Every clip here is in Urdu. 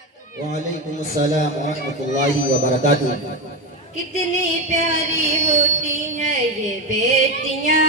وعلیکم السلام ورحمۃ اللہ وبرکاتہ۔ کتنی پیاری ہوتی ہیں یہ بیٹیاں،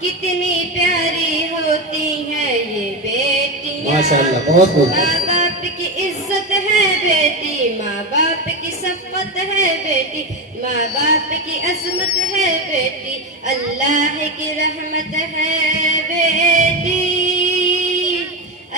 کتنی پیاری ہوتی ہیں یہ بیٹیاں۔ ماشاءاللہ، بہت خوب۔ ماں باپ کی عزت ہے بیٹی، ماں باپ کی شفقت ہے بیٹی، ماں باپ کی عظمت ہے بیٹی، اللہ کی رحمت ہے بیٹی،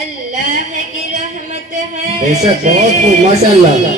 اللہ کی رحمت ہے بے شک، بہت خوب، ماشاءاللہ۔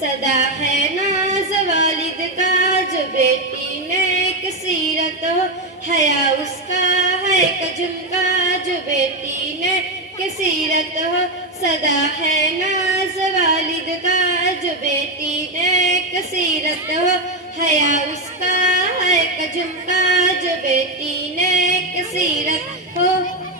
صدا ہے ناز والد کا جو بیٹی نیک سیرت ہو، حیا اس کا ہے کجم کا جو بیٹی نیک سیرت ہو، صدا ہے ناز والد کا جو بیٹی نیک سیرت ہو، حیا اس کا ہے کجم کا جو بیٹی نیک سیرت ہو۔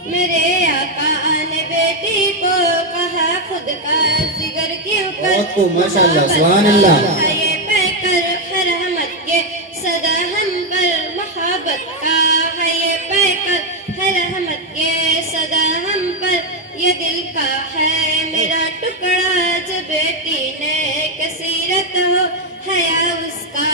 میرے آقا نے بیٹی کو کہا خود کا ذکر کیوں کر، بہت خوب، ماشاءاللہ، سبحان اللہ۔ یہ پہ کر رحمت کے صدا ہم پر محبت کا ہے، یہ پہ کر رحمت کے صدا ہم پر یہ دل کا ہے، میرا ٹکڑا جو بیٹی نیک سیرت ہو، حیا اس کا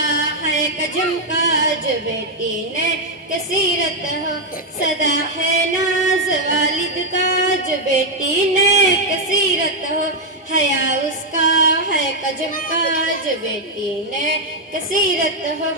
ہے کجم کا جو بیٹی نیک سیرت ہو، صدا ہے ناز والد کا جو بیٹی نیک سیرت ہو، حیا اس کا ہے کجم کا جو بیٹی نیک سیرت ہو۔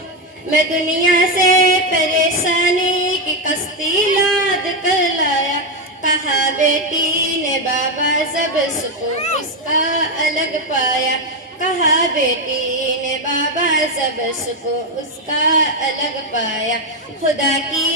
میں دنیا سے پریشانی کی کشتی لاد کر لایا، کہا بیٹی نے بابا سب کو اس کا الگ پایا، کہا بیٹی نے بابا سب کو اس کا الگ پایا، خدا کی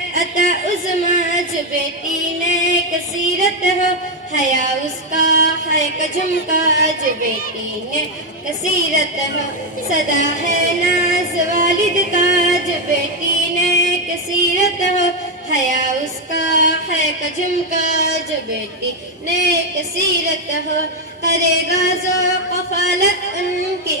عطا عظما جو بیٹی نیک سیرت ہو، حیا اس کا ہے کجم کا جو بیٹی نیک سیرت ہو، صدا ہے ناز والد کا جو بیٹی نیک سیرت ہو، حیا اس کا ہے کجم کا جو بیٹی نیک سیرت ہو، کرے گا ذو کفالت ان کی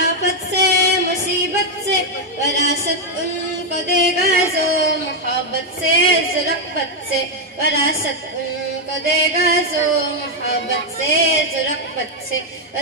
آفت سے مصیبت سے، وراثت ان کو دے گا ذو محبت سے رغبت سے، وراثت ان کو دے گا ذو محبت سے رغبت سے،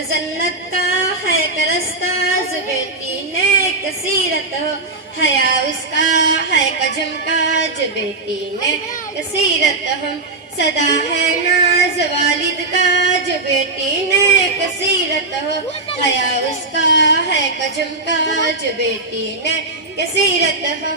جنت کا ہے رستہ جو بیٹی نیک سیرت ہو، حیا اس کا ہے کجم کا جو بیٹی نیک سیرت ہو، صدا ہے ناز والد کا جو بیٹی نیک سیرت ہو، حیا اس کا ہے کجم کا جو بیٹی نیک سیرت ہو،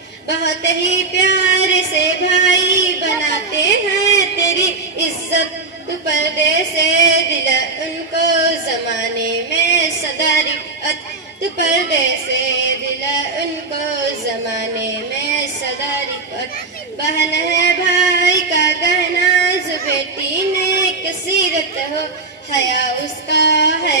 بہت ہی پیار سے بھائی بناتے ہیں تیری عزت، تو پردے سے دل ان کو زمانے میں صدا رفعت، تو پردے سے دل ان کو زمانے میں صدا رفعت، بہن ہے بھائی کا گہنا جو بیٹی نیک سیرت ہو، حیا اس کا ہے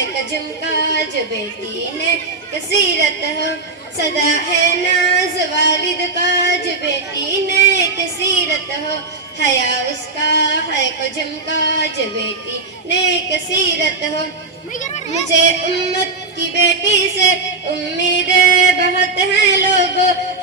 کجم کا جو بیٹی نیک سیرت ہو، صدا ہے ناز والد کا جو بیٹی نیک سیرت ہو، حیا اس کا ہے کجم کا جو بیٹی نیک سیرت ہو، مجھے امت کی بیٹی سے امید بہت ہیں لوگ،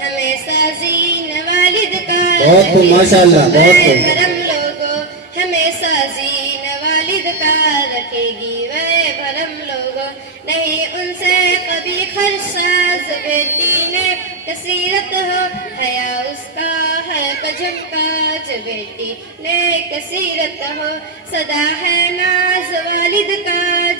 ہمیشہ زین والد کا بہت خوب، ماشاءاللہ، بہت خوب۔ بھرم لوگو، ہمیشہ زین والد کا رکھے گی وہ بھرم لوگو، نہیں ان سے کبھی خرساز بیٹی نیک سیرت ہو، حیا اس کا ہے کجم کا جو بیٹی نیک سیرت ہو، صدا ہے ناز والد کا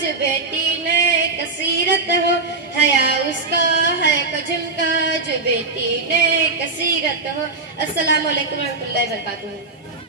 جو بیٹی نیک سیرت ہو، حیا اس کا ہے کجم کا جو بیٹی نیک سیرت ہو۔ السلام علیکم ورحمۃ اللہ وبرکاتہ۔